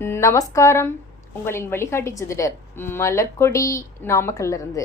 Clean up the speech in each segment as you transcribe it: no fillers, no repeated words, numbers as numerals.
நமஸ்காரம். உங்களின் வழிகாட்டி ஜோதிடர் மலர்கொடி நாமக்கல்ல இருந்து.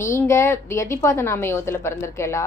நீங்க வியதிபாத நாம யோகத்துல பிறந்திருக்கேளா,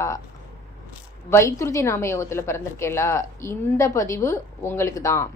வைத்துருதி நாம யோகத்துல பிறந்திருக்கேளா? இந்த பதிவு உங்களுக்கு தான்.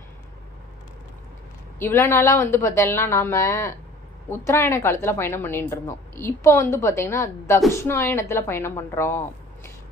இவ்வளோ நாளா பார்த்தீங்கன்னா நாம உத்தராயண காலத்துல பயணம் பண்ணிட்டு இருந்தோம். இப்போ பார்த்தீங்கன்னா தக்ஷணாயணத்துல பயணம் பண்றோம்.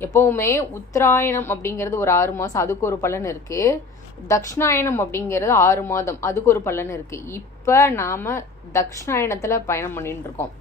எப்பவுமே உத்தராயணம் அப்படிங்கிறது ஒரு 6 மாசம், அதுக்கு ஒரு பலன் இருக்கு. தக்ஷணாயணம் அப்படிங்கிறது 6 மாதம், அதுக்கு ஒரு பலன் இருக்கு. இப்ப நாம தக்ஷணாயணத்துல பயணம் பண்ணிட்டு இருக்கோம்.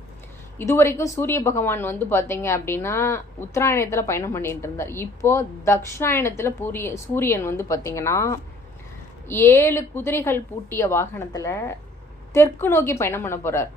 இதுவரைக்கும் சூரிய பகவான் பாத்தீங்க அப்படின்னா உத்தராயணத்துல பயணம் பண்ணிட்டு இருந்தார். இப்போ தக்ஷணாயணத்துல சூரியன் பாத்தீங்கன்னா 7 குதிரைகள் பூட்டிய வாகனத்துல தெற்கு நோக்கி பயணம் பண்ண போறார்.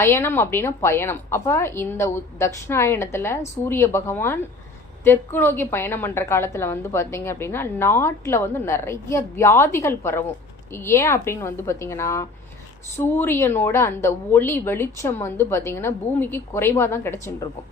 அயனம் அப்படின்னா பயணம். அப்ப இந்த தக்ஷணாயணத்துல சூரிய பகவான் தெற்கு நோக்கி பயணம் பண்ற காலத்துல பாத்தீங்க அப்படின்னா நாட்டுல நிறைய வியாதிகள் பரவும். ஏன் அப்படின்னு பாத்தீங்கன்னா சூரியனோட அந்த ஒளி வெளிச்சம் பாத்தீங்கன்னா பூமிக்கு குறைவா தான் கிடைச்சிட்டு இருக்கும்.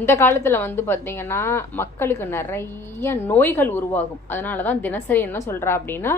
இந்த காலத்துல பாத்தீங்கன்னா மக்களுக்கு நிறைய நோய்கள் உருவாகும். அதனாலதான் தினசரி என்ன சொல்றா அப்படின்னா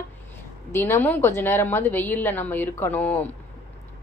தினமும் கொஞ்ச நேரமாவது வெயில்ல நம்ம இருக்கணும்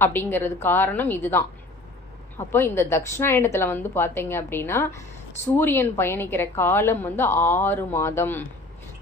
அப்படிங்கிறது காரணம் இதுதான். அப்போ இந்த தக்ஷணாயணத்துல பாத்தீங்க அப்படின்னா சூரியன் பயணிக்கிற காலம் 6 மாதம்.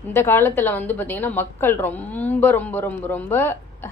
இந்த காலத்துல பாத்தீங்கன்னா மக்கள் ரொம்ப ரொம்ப ரொம்ப ரொம்ப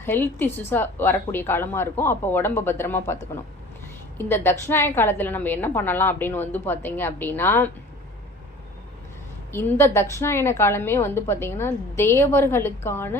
ஹெல்த் இஷ்யூஸா வரக்கூடிய காலமா இருக்கும். அப்போ உடம்ப பத்திரமா பாத்துக்கணும். இந்த தக்ஷணாயன காலத்துல நம்ம என்ன பண்ணலாம் அப்படின்னு பாத்தீங்க அப்படின்னா இந்த தக்ஷணாயன காலமே பாத்தீங்கன்னா தேவர்களுக்கான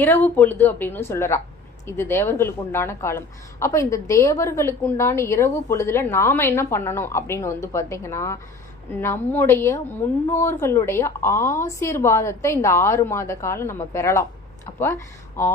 இரவு பொழுது அப்படின்னு சொல்லலாம். இது தேவர்களுக்கு உண்டான காலம். அப்ப இந்த தேவர்களுக்கு உண்டான இரவு பொழுதுல நாம என்ன பண்ணணும் அப்படின்னு பாத்தீங்கன்னா நம்முடைய முன்னோர்களுடைய ஆசீர்வாதத்தை இந்த 6 மாத காலம் நம்ம பெறலாம். அப்ப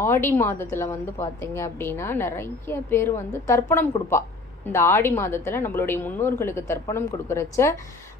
ஆடி மாதத்துல பாத்தீங்க அப்படின்னா நிறைய பேர் தர்ப்பணம் கொடுப்பா. இந்த ஆடி மாதத்துல நம்மளுடைய முன்னோர்களுக்கு தர்ப்பணம் கொடுக்கறச்ச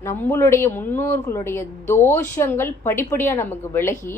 நம்மளுடைய முன்னோர்களுடைய தோஷங்கள் படிப்படியா நமக்கு விலகி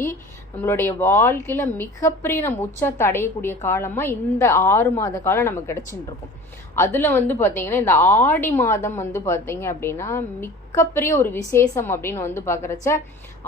நம்மளுடைய வாழ்க்கையில மிகப்பெரிய நம்ம உச்சத்தை அடையக்கூடிய காலமா இந்த 6 மாத காலம் நமக்கு கிடைச்சிட்டு இருக்கும். அதுல பாத்தீங்கன்னா இந்த ஆடி மாதம் பாத்தீங்க அப்படின்னா மிகப்பெரிய ஒரு விசேஷம் அப்படின்னு பாக்குறச்ச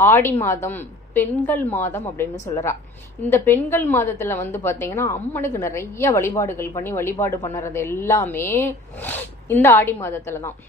ஆடி மாதம் பெண்கள் மாதம் அப்படின்னு சொல்லறா. இந்த பெண்கள் மாதத்துல பாத்தீங்கன்னா அம்மனுக்கு நிறைய வழிபாடுகள் பண்ணி வழிபாடு பண்ணுறது எல்லாமே இந்த ஆடி மாதத்துலதான்.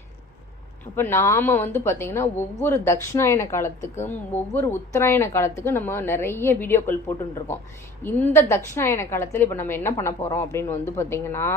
அப்ப நாம பாத்தீங்கன்னா ஒவ்வொரு தக்ஷணாயன காலத்துக்கும் ஒவ்வொரு உத்தராயண காலத்துக்கும் நம்ம நிறைய வீடியோக்கள் போட்டுட்டு இருக்கோம். இந்த தக்ஷணாயன காலத்துல இப்ப நம்ம என்ன பண்ண போறோம் அப்படின்னு பாத்தீங்கன்னா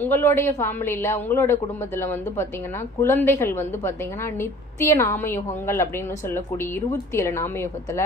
உங்களுடைய ஃபேமிலியில உங்களோட குடும்பத்துல பாத்தீங்கன்னா குழந்தைகள் பாத்தீங்கன்னா நித்திய நாமயுகங்கள் அப்படின்னு சொல்லக்கூடிய 27 நாமயுகத்துல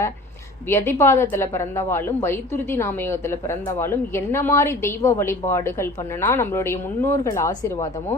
வியதிபாதத்துல பிறந்தவாளும் வைத்துருதி நாமயுகத்துல பிறந்தவாளும் என்ன மாதிரி தெய்வ வழிபாடுகள் பண்ணனா நம்மளுடைய முன்னோர்கள் ஆசீர்வாதமோ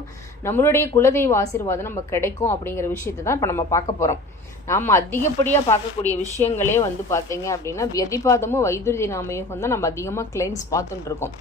நம்மளுடைய குலதெய்வ ஆசீர்வாதம் நம்ம கிடைக்கும் அப்படிங்கிற விஷயத்தை தான் இப்ப நம்ம பார்க்க போறோம். நாம அதிகப்படியா பார்க்கக்கூடிய விஷயங்களே பாத்தீங்க அப்படின்னா வியதிபாதமும் வைத்துருதி நாமயுகம் தான் நம்ம அதிகமா கிளைண்ட்ஸ் பார்த்துட்டு இருக்கோம்.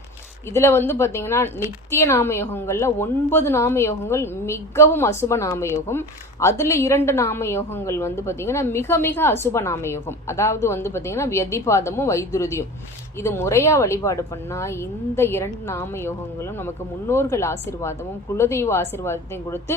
இதுல பாத்தீங்கன்னா நித்திய நாமயோகங்கள்ல 9 நாமயோகங்கள் மிகவும் அசுப நாமயோகம். அதுல 2 நாமயோகங்கள் பாத்தீங்கன்னா மிக மிக அசுப நாமயோகம். அதாவது பாத்தீங்கன்னா வியதிபாதமும் வைத்துருதியும். இது முறையா வழிபாடு பண்ணா இந்த 2 நாமயோகங்களும் நமக்கு முன்னோர்கள் ஆசீர்வாதமும் குலதெய்வ ஆசீர்வாதத்தையும் கொடுத்து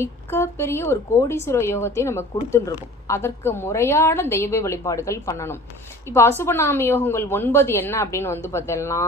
மிக பெரிய ஒரு கோடீஸ்வர யோகத்தையும் நமக்கு கொடுத்துட்டு இருக்கும். அதற்கு முறையான தெய்வ வழிபாடுகள் பண்ணணும். இப்ப அசுப நாமயோகங்கள் 9 என்ன அப்படின்னு பார்த்தீங்கன்னா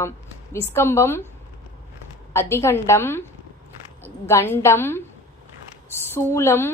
விஸ்கம்பம், அதிகண்டம், கண்டம், சூலம்.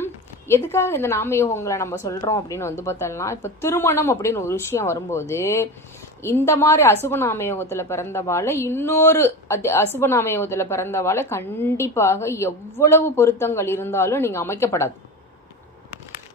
எதுக்காக இந்த நாமயோகங்களை நம்ம சொல்றோம் அப்படின்னு பார்த்தோம்னா இப்ப திருமணம் அப்படின்னு ஒரு விஷயம் வரும்போது இந்த மாதிரி அசுப நாமயோகத்துல பிறந்தவாள இன்னொரு அசுப நாமயோகத்துல பிறந்தவாள கண்டிப்பாக எவ்வளவு பொருத்தங்கள் இருந்தாலும் நீங்க அமைக்கப்படாது.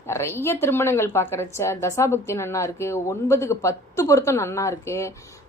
நிறைய திருமணங்கள் பாக்குறச்ச தசாபக்தி நன்னா இருக்கு, 9க்கு 10 பொருத்தம் நன்னா இருக்கு,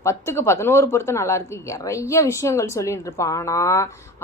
10க்கு 11 பொருத்தம் நல்லா இருக்கு, நிறைய விஷயங்கள் சொல்லிட்டு இருப்பான். ஆனா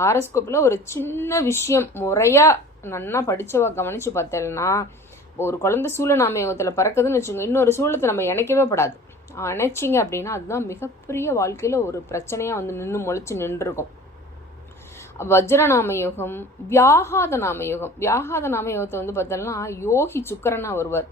ஆரோஸ்கோப்ல ஒரு சின்ன விஷயம் முறையா நன்னா படிச்சவ கவனிச்சு பார்த்தேன்னா ஒரு குழந்தை சூழ நாமயோகத்துல பறக்குதுன்னு வச்சுங்க, இன்னொரு சூழத்தை நம்ம இணைக்கவே படாது. இணைச்சிங்க அப்படின்னா அதுதான் மிகப்பெரிய வாழ்க்கையில ஒரு பிரச்சனையா நின்று முளைச்சு நின்று இருக்கும். வஜ்ர நாமயோகம், வியாகாத நாமயோகம். வியாகாத நாமயோகத்தை பார்த்தோம்னா யோகி சுக்கரனா வருவார்.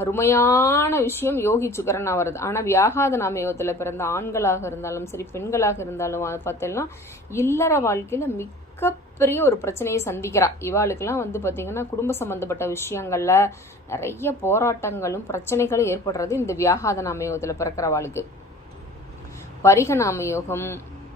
அருமையான விஷயம் யோகி சுக்கரனா வருது. ஆனா வியாகாத நாமயோகத்துல பிறந்த ஆண்களாக இருந்தாலும் சரி பெண்களாக இருந்தாலும் பார்த்தோம்னா இல்லற வாழ்க்கையில மிகப்பெரிய ஒரு பிரச்சனையை சந்திக்கிறா. இவாளுக்கெல்லாம் பாத்தீங்கன்னா குடும்ப சம்பந்தப்பட்ட விஷயங்கள்ல நிறைய போராட்டங்களும் பிரச்சனைகளும் ஏற்படுறது இந்த வியாகாத நாமயோகத்தில் பிறக்கிறவாளுக்கு. பரிக நாமயோகம்,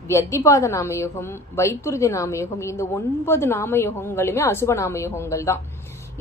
வியத்திபாத நாமயோகம், வைத்துருதி நாமயோகம், இந்த 9 நாமயோகங்களுமே அசுப நாமயோகங்கள் தான்.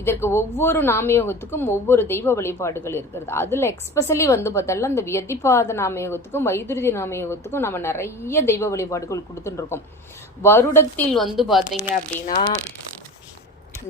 இதற்கு ஒவ்வொரு நாமயோகத்துக்கும் ஒவ்வொரு தெய்வ வழிபாடுகள் இருக்கிறது. அதில் எக்ஸ்பெஷலி பார்த்தோம்னா இந்த வியதிபாத நாமயோகத்துக்கும் வைத்துருதி நாமயோகத்துக்கும் நம்ம நிறைய தெய்வ வழிபாடுகள் கொடுத்துட்டுருக்கோம். வருடத்தில் பார்த்தீங்க அப்படின்னா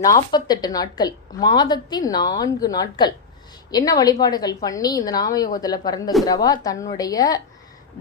48 நாட்கள், மாதத்தின் 4 நாட்கள் என்ன வழிபாடுகள் பண்ணி இந்த நாமயோகத்தில் பிறந்துக்கிறவா தன்னுடைய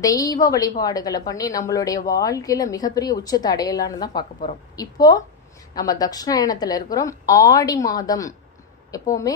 தெய்வ வழிபாடுகளை பண்ணி நம்மளுடைய வாழ்க்கையில மிகப்பெரிய உச்சத்தை அடையலான்னு தான் பார்க்க போறோம். இப்போ நம்ம தக்ஷணாயனத்தில் இருக்கிறோம். ஆடி மாதம் எப்போவுமே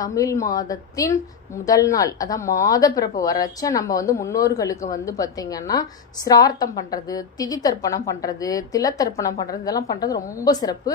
தமிழ் மாதத்தின் முதல் நாள், அதான் மாத பிறப்பு வரச்ச நம்ம முன்னோர்களுக்கு பார்த்திங்கன்னா சிரார்த்தம் பண்ணுறது, திதி தர்ப்பணம் பண்ணுறது, திலத்தர்ப்பணம் பண்ணுறது, இதெல்லாம் பண்ணுறது ரொம்ப சிறப்பு.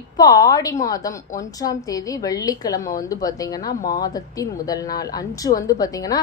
இப்போ ஆடி மாதம் 1ஆம் தேதி வெள்ளிக்கிழமை பார்த்திங்கன்னா மாதத்தின் முதல் நாள் அன்று பார்த்திங்கன்னா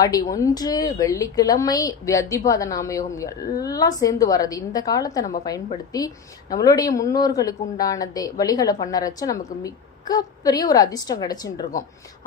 ஆடி 1 வெள்ளிக்கிழமை வியதிபாத நாமயோகம் எல்லாம் சேர்ந்து வர்றது. இந்த காலத்தை நம்ம பயன்படுத்தி நம்மளுடைய முன்னோர்களுக்கு உண்டான வழிகளை பண்ணறச்ச நமக்கு மிகப்பெரிய ஒரு அதிர்ஷ்டம் கிடைச்சிட்டு இருக்கும்.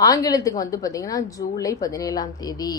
ஆங்கிலத்துக்கு பார்த்தீங்கன்னா ஜூலை 17ஆம் தேதி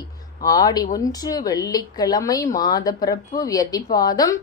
ஆடி 1 வெள்ளிக்கிழமை மாத பிறப்பு வியதிபாதம்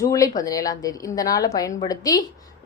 ஜூலை 17ஆம் தேதி. இந்த நாளை பயன்படுத்தி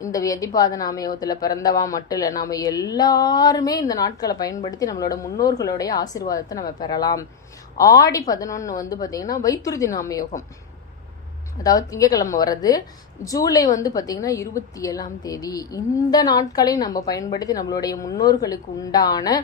இந்த வியதிபாத நாமயோகத்தில் பிறந்தவா மட்டும் இல்லை, நாம் எல்லாருமே இந்த நாட்களை பயன்படுத்தி நம்மளோட முன்னோர்களுடைய ஆசீர்வாதத்தை நம்ம பெறலாம். ஆடி 11 பார்த்தீங்கன்னா வைத்துருதி நாமயோகம், அதாவது திங்கக்கிழமை வர்றது. ஜூலை பார்த்தீங்கன்னா 27ஆம் தேதி. இந்த நாட்களை நம்ம பயன்படுத்தி நம்மளுடைய முன்னோர்களுக்கு உண்டான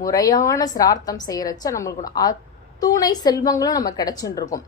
முறையான சிரார்த்தம் செய்யறச்ச நம்மளுக்கு அத்துணை செல்வங்களும் நம்ம கிடைச்சுட்டு இருக்கும்.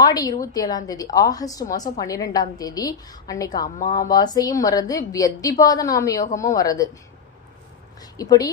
ஆடி 27ஆம் தேதி ஆகஸ்ட் மாதம் 12ஆம் தேதி அன்னைக்கு அமாவாசையும் வர்றது, வியதிபாத நாமயோகமும் வர்றது. இப்படி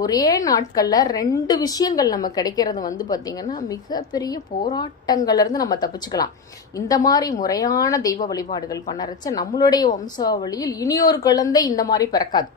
ஒரே நாட்கள்ல 2 விஷயங்கள் நம்ம கிடைக்கிறது பார்த்தீங்கன்னா மிகப்பெரிய போராட்டங்கள்ல இருந்து நம்ம தப்பிச்சுக்கலாம். இந்த மாதிரி முறையான தெய்வ வழிபாடுகள் பண்ணறச்ச நம்மளுடைய வம்சாவளியில் இனியொரு குழந்தை இந்த மாதிரி பிறக்காது.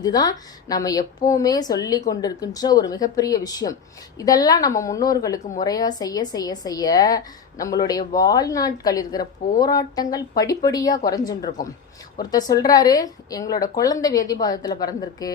இதுதான் நம்ம எப்பவுமே சொல்லி கொண்டிருக்கின்ற ஒரு மிகப்பெரிய விஷயம். இதெல்லாம் நம்ம முன்னோர்களுக்கு முறையா செய்ய செய்ய செய்ய நம்மளுடைய வாழ்நாட்கள் இருக்கிற போராட்டங்கள் படிப்படியா குறைஞ்சுட்டு இருக்கும். ஒருத்தர் சொல்றாரு, எங்களோட குழந்தை வியதிபாதத்துல பிறந்திருக்கு,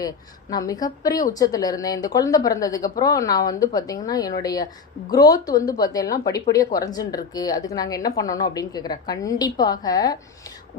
நான் மிகப்பெரிய உச்சத்துல இருந்தேன், இந்த குழந்தை பிறந்ததுக்கு அப்புறம் நான் பாத்தீங்கன்னா என்னுடைய growth பார்த்தீங்கன்னா படிப்படியா குறைஞ்சுட்டு இருக்கு, அதுக்கு நாங்க என்ன பண்ணணும் அப்படின்னு கேக்குறேன். கண்டிப்பாக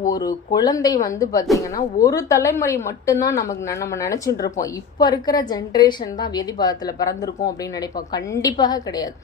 ஒரு குழந்தை பார்த்தீங்கன்னா ஒரு தலைமுறை மட்டும்தான் நம்ம நினைச்சுட்டு இருப்போம். இப்ப இருக்கிற ஜென்ரேஷன் தான் வியதிபாதத்துல பிறந்திருக்கோம் அப்படின்னு நினைப்போம். கண்டிப்பாக கிடையாது.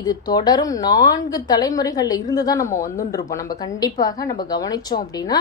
இது தொடரும் 4 தலைமுறைகள்ல இருந்துதான் நம்ம வந்துட்டு இருப்போம். நம்ம கண்டிப்பாக நம்ம கவனிச்சோம் அப்படின்னா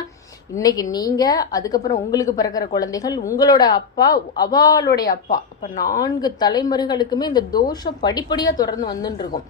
இன்னைக்கு நீங்க, அதுக்கப்புறம் உங்களுக்கு பிறக்கிற குழந்தைகள், உங்களோட அப்பா, அவளுடைய அப்பா, அப்ப 4 தலைமுறைகளுக்குமே இந்த தோஷம் படிப்படியா தொடர்ந்து வந்துட்டு இருக்கும்.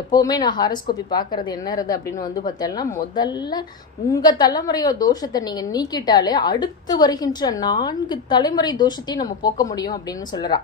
எப்பவுமே நான் ஹாரோஸ்கோபி பாக்குறது என்னறது அப்படின்னு பார்த்தோம்னா முதல்ல உங்க தலைமுறையோட தோஷத்தை நீங்க நீக்கிட்டாலே அடுத்து வருகின்ற 4 தலைமுறை தோஷத்தையும் நம்ம போக்க முடியும் அப்படின்னு சொல்லறா.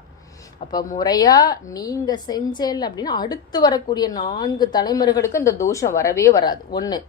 அப்ப முறையா நீங்க செஞ்சேன் அப்படின்னா அடுத்து வரக்கூடிய 4 தலைமுறைகளுக்கு இந்த தோஷம் வரவே வராது. 1.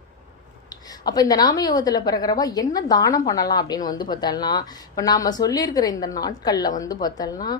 அப்ப இந்த நாமயோகத்துல பிறகுறவா என்ன தானம் பண்ணலாம் அப்படின்னு பார்த்தோம்னா, இப்ப நாம சொல்லியிருக்கிற இந்த நாட்கள்ல பார்த்தோம்னா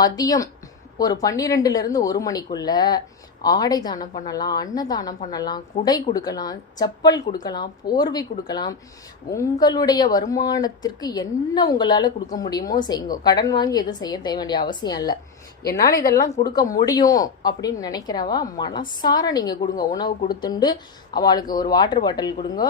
மதியம் ஒரு 12ல இருந்து 1 மணிக்குள்ள ஆடை தானம் பண்ணலாம், அன்னதானம் பண்ணலாம், குடை கொடுக்கலாம், செப்பல் கொடுக்கலாம், போர்வை கொடுக்கலாம். உங்களுடைய வருமானத்திற்கு என்ன உங்களால கொடுக்க முடியுமோ செய்யுங்க. கடன் வாங்கி எதுவும் செய்ய வேண்டிய அவசியம் இல்லை. என்னால் இதெல்லாம் கொடுக்க முடியும் அப்படின்னு நினைக்கிறவா மனசார நீங்க கொடுங்க. உணவு கொடுத்துண்டு அவளுக்கு ஒரு வாட்டர் பாட்டில் கொடுங்க.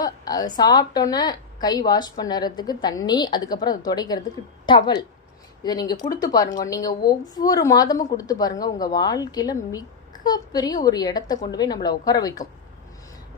சாப்பிட்டோன்னே கை வாஷ் பண்ணுறதுக்கு தண்ணி, அதுக்கப்புறம் அதை துடைக்கிறதுக்கு டவல். இதை நீங்க கொடுத்து பாருங்க. நீங்க ஒவ்வொரு மாதமும் கொடுத்து பாருங்க. உங்க வாழ்க்கையில மிகப்பெரிய ஒரு இடத்த கொண்டு போய் நம்மளை உட்கார வைக்கும்.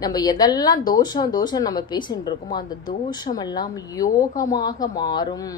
நம்ம எதெல்லாம் தோஷம் நம்ம பேசிட்டு இருக்கோமோ அந்த தோஷமெல்லாம் யோகமாக மாறும்.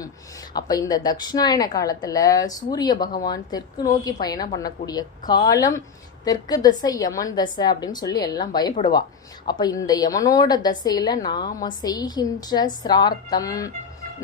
அப்ப இந்த தக்ஷணாயன காலத்துல சூரிய பகவான் தெற்கு நோக்கி பயணம் பண்ணக்கூடிய காலம். தெற்கு தசை யமன் தசை அப்படின்னு சொல்லி எல்லாம் பயப்படுவா. அப்ப இந்த யமனோட தசையில நாம செய்கின்ற சிரார்த்தம்,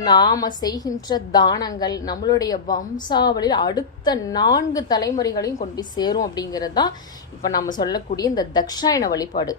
நாம செய்கின்ற தானங்கள் நம்மளுடைய வம்சாவளியில் அடுத்த 4 தலைமுறைகளையும் கொண்டு போய் சேரும் அப்படிங்கிறது தான் இப்ப நம்ம சொல்லக்கூடிய இந்த தக்ஷாயன வழிபாடு.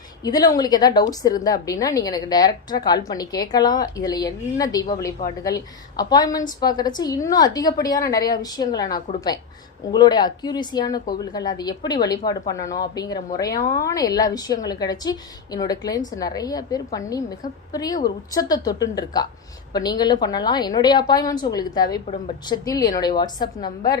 இதில் உங்களுக்கு எதாவது டவுட்ஸ் இருந்தால் அப்படின்னா நீங்கள் எனக்கு டைரெக்டாக கால் பண்ணி கேட்கலாம். இதில் என்ன தெய்வ வழிபாடுகள், அப்பாயின்மெண்ட்ஸ் பார்க்குறச்சு இன்னும் அதிகப்படியான நிறையா விஷயங்களை நான் கொடுப்பேன். உங்களுடைய அக்யூரிசியான கோவில்கள், அது எப்படி வழிபாடு பண்ணணும் அப்படிங்கிற முறையான எல்லா விஷயங்களும் கிடச்சி என்னோட கிளைண்ட்ஸ் நிறைய பேர் பண்ணி மிகப்பெரிய ஒரு உச்சத்தை தொட்டுன்னு இருக்கா. இப்போ நீங்களும் பண்ணலாம். என்னுடைய அப்பாயின்மெண்ட்ஸ் உங்களுக்கு தேவைப்படும் பட்சத்தில் என்னுடைய வாட்ஸ்அப் நம்பர்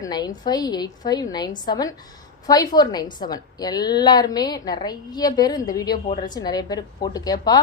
9585975497. எல்லாருமே நிறைய பேர் இந்த வீடியோ போடுறச்சு நிறைய பேர் போட்டு கேட்பா.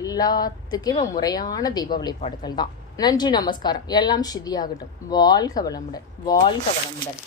எல்லாத்துக்குமே முறையான தெய்வ வழிபாடுகள் தான். நன்றி, நமஸ்காரம். எல்லாம் சித்தியாகட்டும். வாழ்க வளமுடன், வாழ்க வளமுடன்.